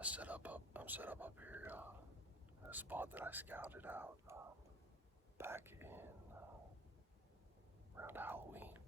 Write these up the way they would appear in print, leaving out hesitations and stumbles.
I'm set up here in a spot that I scouted out back in around Halloween,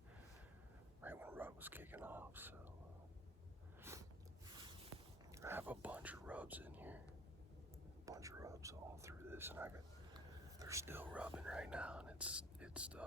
right when rut was kicking off. So I have a bunch of rubs in here, all through this, and they're still rubbing right now, and it's the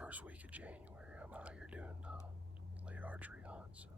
first week of January. I'm out here doing late archery hunts, so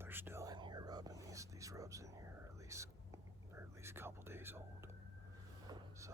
they're still in here rubbing. These rubs in here are at least a couple days old. So,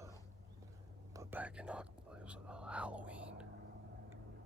but back in it was Halloween,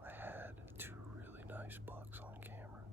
I had two really nice bucks on camera.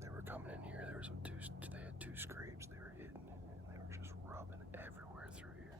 They were coming in here. They had two scrapes they were hitting, and they were just rubbing everywhere through here.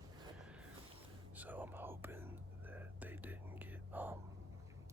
So I'm hoping that they didn't get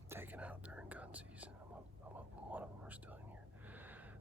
taken out during gun season. I'm hoping one of them are still in here.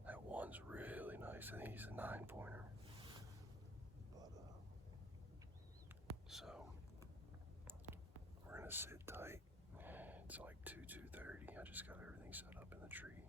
That one's really nice. I think he's a 9-pointer. But so we're gonna sit tight. It's like 2:30. I just got everything set up in the tree.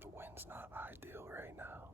The wind's not ideal right now.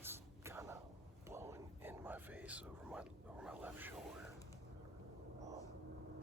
It's kind of blowing in my face over my left shoulder.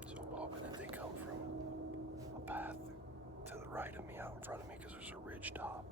So I'm hoping that they come from a path to the right of me, out in front of me, because there's a ridge top.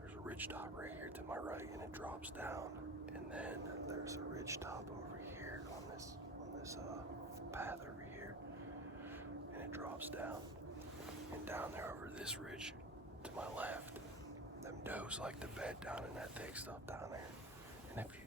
There's a ridge top right here to my right, and it drops down. And then there's a ridge top over here on this path over here, and it drops down. And down there over this ridge to my left, them does like to bed down in that thick stuff down there. And if you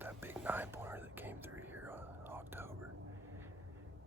that big 9-pointer that came through here in October,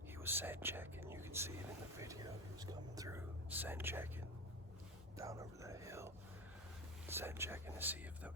he was scent checking. You could see it in the video. He was coming through, scent checking down over that hill, scent checking to see if them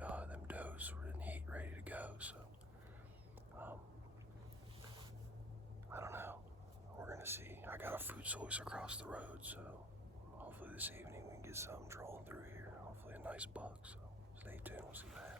does were in heat, ready to go. So I don't know. We're gonna see. I got a food source across the road, so hopefully this evening we can get something trolling through here. Hopefully a nice buck. So stay tuned. We'll see what happens.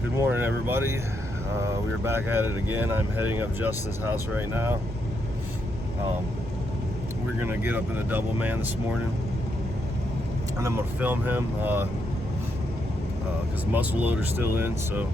Good morning, everybody. We are back at it again. I'm heading up Justin's house right now. We're gonna get up in the double man this morning, and I'm gonna film him because the muzzle loader's still in. So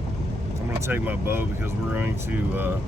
I'm gonna take my bow because we're going to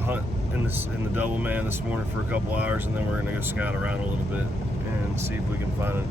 hunt in the double man this morning for a couple hours, and then we're gonna go scout around a little bit and see if we can find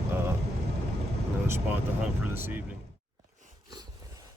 another spot to hunt for this evening.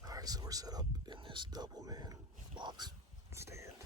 Alright, so we're set up in this double man box stand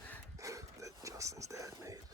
that Justin's dad made.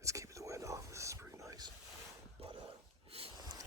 It's keeping the wind off. This is pretty nice. But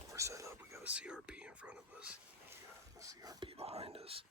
we're set up. We got a CRP in front of us. We got a CRP behind us.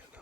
And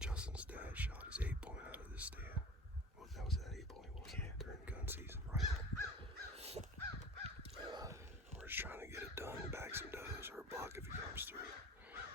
Justin's dad shot his 8-point out of this stand. Well, that was that 8-point, wasn't it? During gun season, right? We're just trying to get it done, bag some does or a buck if he comes through.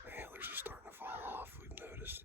The antlers are starting to fall off, we've noticed.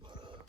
But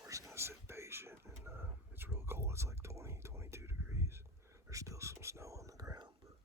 we're just gonna sit patient, and it's real cold. It's like 20, 22 degrees. There's still some snow on the ground, but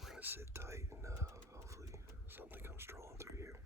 we're gonna sit tight, and hopefully something comes strolling through here.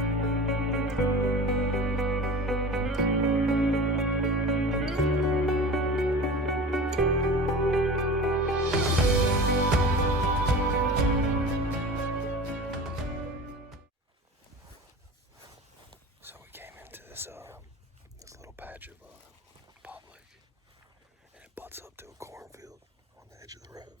leads up to a cornfield on the edge of the road.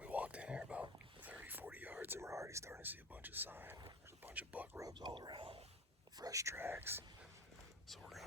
We walked in here about 30, 40 yards and we're already starting to see a bunch of sign. There's a bunch of buck rubs all around, fresh tracks. So we're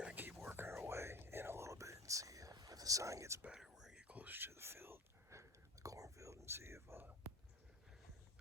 gonna keep working our way in a little bit and see if the sign gets better. We're gonna get closer to the field, the cornfield, and see if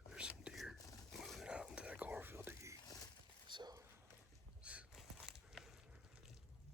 there's some deer moving out into that cornfield to eat. So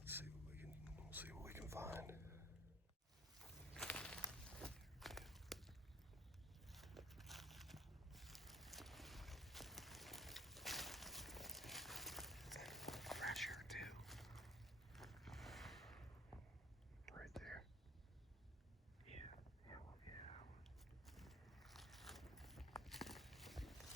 let's see what we can find.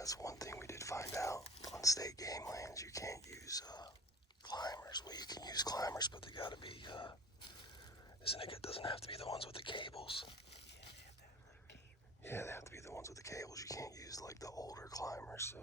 That's one thing we did find out on state game lands. You can't use climbers. Well, you can use climbers, but they gotta be, it doesn't have to be the ones with the cables. Yeah, they have to be the ones with the cables. You can't use like the older climbers. So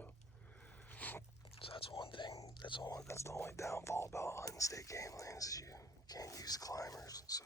that's one thing. That's the only downfall about hunting state game lands is you can't use climbers. So,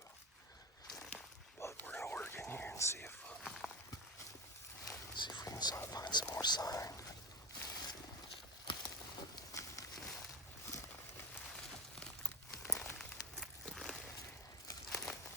but we're gonna work in here and see if we can find some more sign.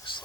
This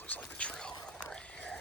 looks like the trail run right here.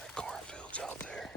That cornfield's out there.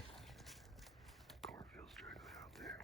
Cornfield's directly out there.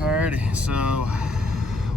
Alrighty, so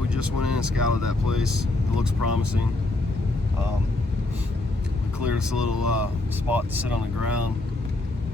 we just went in and scouted that place. It looks promising. We cleared us a little spot to sit on the ground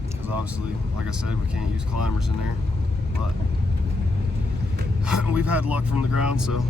because obviously, like I said, we can't use climbers in there. But we've had luck from the ground, so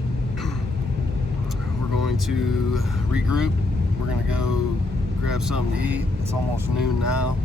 we're going to regroup. We're going to go grab something to eat. It's almost noon now,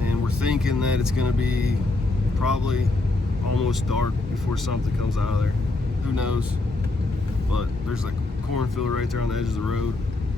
and we're thinking that it's going to be probably almost dark before something comes out of there. Who knows? But there's a cornfield right there on the edge of the road,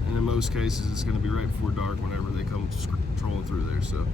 and in most cases it's going to be right before dark whenever they come trolling through there. So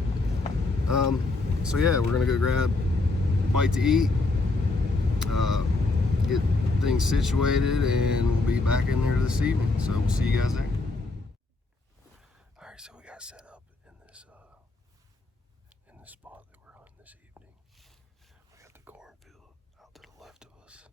yeah, we're going to go grab a bite to eat, get things situated, and we'll be back in there this evening. So we'll see you guys there. All right, so we got set up in this spot that we're hunting this evening. We got the cornfield out to the left of us.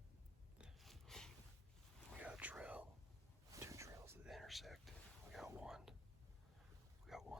We got a trail, two trails that intersect. We got one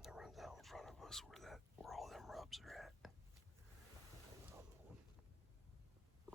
that runs out in front of us where all them rubs are at. And the other one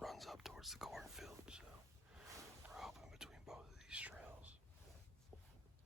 runs up towards the cornfield. So we're hoping between both of these trails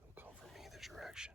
they'll come from either direction.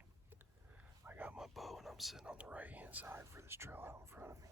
I got my bow and I'm sitting on the right hand side for this trail out in front of me.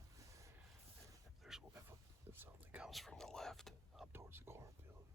If something comes from the left up towards the cornfield,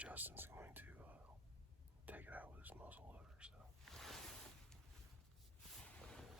Justin's going to take it out with his muzzle loader.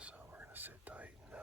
So we're gonna sit tight and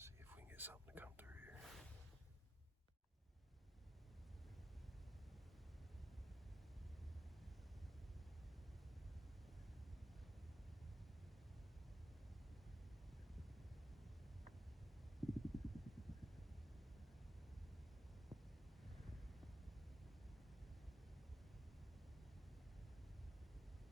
see if we can get something to come through here.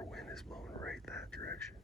our wind is blowing right that direction.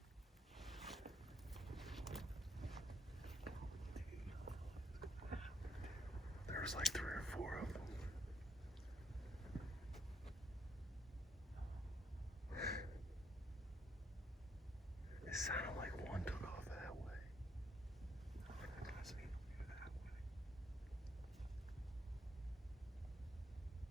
There was like 3 or 4 of them. It sounded like one took off that way.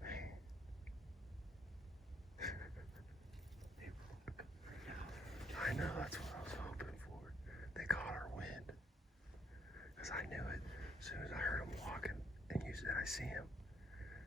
Man. I know, that's what I was hoping for. They caught our wind. Because I knew it as soon as I heard him walking. And you said, I see him.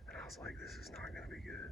And I was like, this is not going to be good.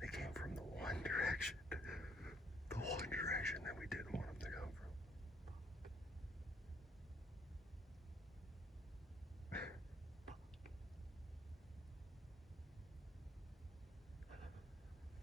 They came from the one direction. The one direction that we didn't want them to come from.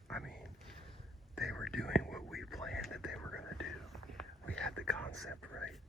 I mean, they were doing what we planned that they were going to do. We had the concept right.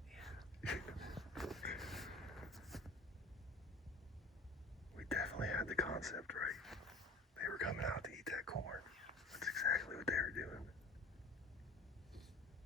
We definitely had the concept right. They were coming out to eat that corn. That's exactly what they were doing.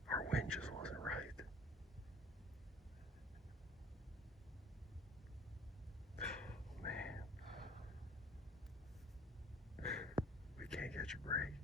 Our wind just wasn't right. Man. We can't catch a break.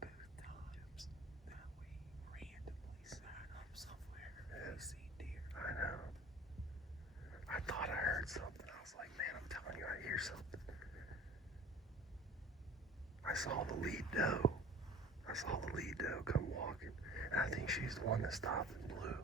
But both times that we randomly sat up somewhere, we seen deer. I know. I thought I heard something. I was like, man, I'm telling you, I hear something. I saw the lead doe. I saw the lead doe come walking. And I think she's the one that stopped and blew.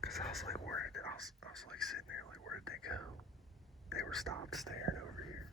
Because I was like, I was like sitting there like, where did they go? They were stopped staring over here.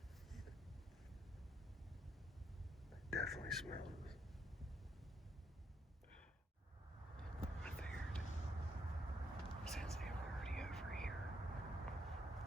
They definitely smelled us. I figured, since they were already over here,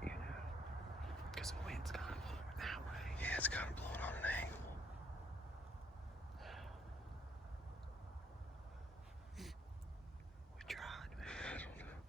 you know, because the wind's kind of blowing that way. Yeah, it's kind of blowing on an angle. We tried, man. I don't know.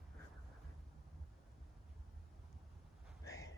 Man.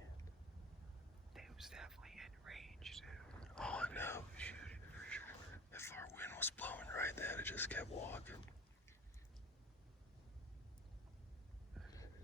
They was definitely in range, too. Oh, I know. Shooting for sure. If our wind was blowing right, they had just kept walking.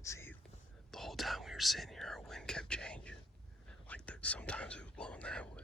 See, the whole time we were sitting here, our wind kept changing. Like, sometimes it was blowing that way.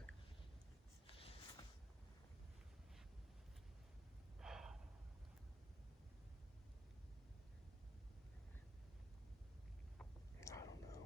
I don't know.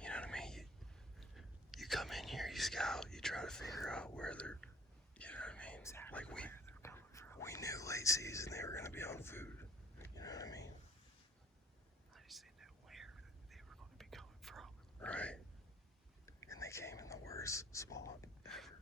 You know what I mean? You come in here, you scout, you try to figure out where they're, you know what I mean? Exactly Like where they're coming from. we knew late season they were going to be on food. You know what I mean? I just didn't know where they were going to be coming from. Right. And they came in the worst spot ever.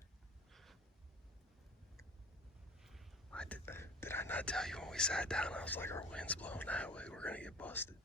Did I not tell you when we sat down, I was like, our wind's blowing that way, we're going to get busted.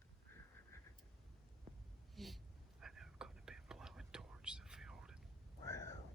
I know it couldn't have been blowing towards the field. I know.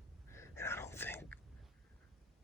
And I don't think,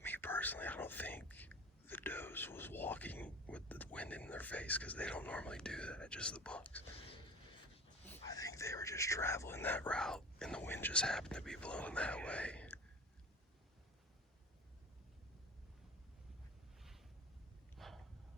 me personally, I don't think the does was walking with the wind in their face because they don't normally do that, just the bucks. I think they were just traveling that route and the wind just happened to be blowing that way.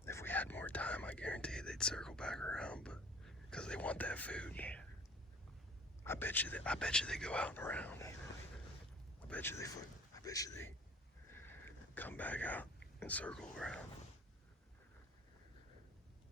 If we had more time, I guarantee they'd circle back around, but because they want that food. Yeah. I bet you they go out and around. I bet you they come back out and circle around.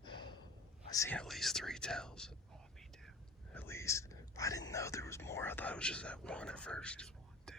I seen at least 3 tails. Oh, me too. At least. I didn't know there was more. I thought it was just that one at first. Just one, too.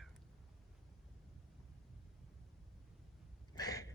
Man.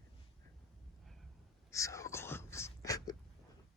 So close.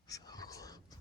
So close.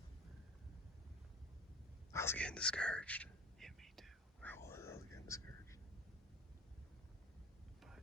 I was getting discouraged. Yeah, me too. I was getting discouraged. But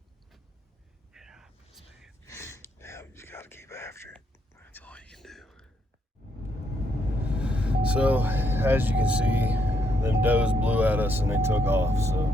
it happens, man. Yeah, you just gotta keep after it. That's all you can do. So, as you can see, them does blew at us and they took off. So,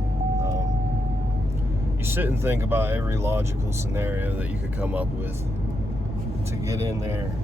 you sit and think about every logical scenario that you could come up with to get in there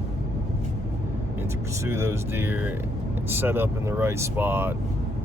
and to pursue those deer set up in the right spot,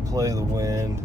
play the wind.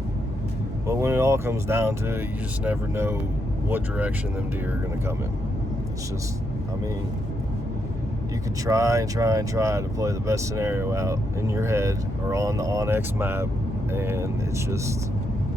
But when it all comes down to it, you just never know what direction them deer are going to come in. It's just, I mean, you could try to play the best scenario out in your head or on the onX map, and it's just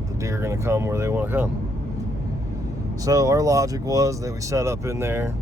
the deer are going to come where they want to come. So our logic was that we set up in there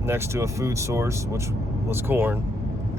next to a food source, which was corn,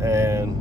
and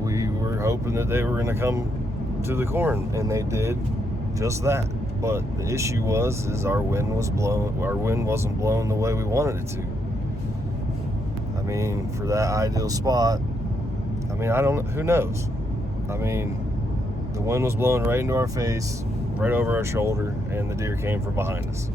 we were hoping that they were going to come to the corn, and they did just that. But the issue is our wind wasn't blowing the way we wanted it to. I mean, for that ideal spot, I mean, who knows? I mean, the wind was blowing right into our face, right over our shoulder, and the deer came from behind us.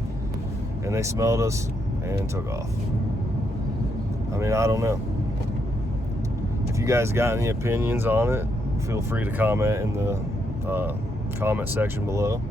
And they smelled us and took off. I mean, I don't know. If you guys got any opinions on it, feel free to comment in the comment section below.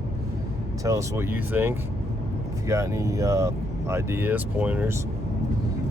Tell us what you think. If you got any ideas, pointers,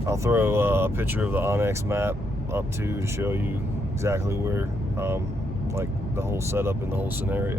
I'll throw a picture of the onX map up too to show you exactly where, like the whole setup and the whole scenario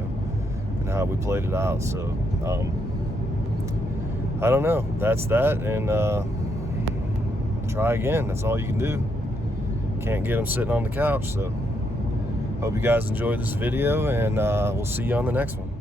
and how we played it out. So I don't know. That's that, and try again. That's all you can do. Can't get them sitting on the couch. So hope you guys enjoyed this video, and we'll see you on the next one.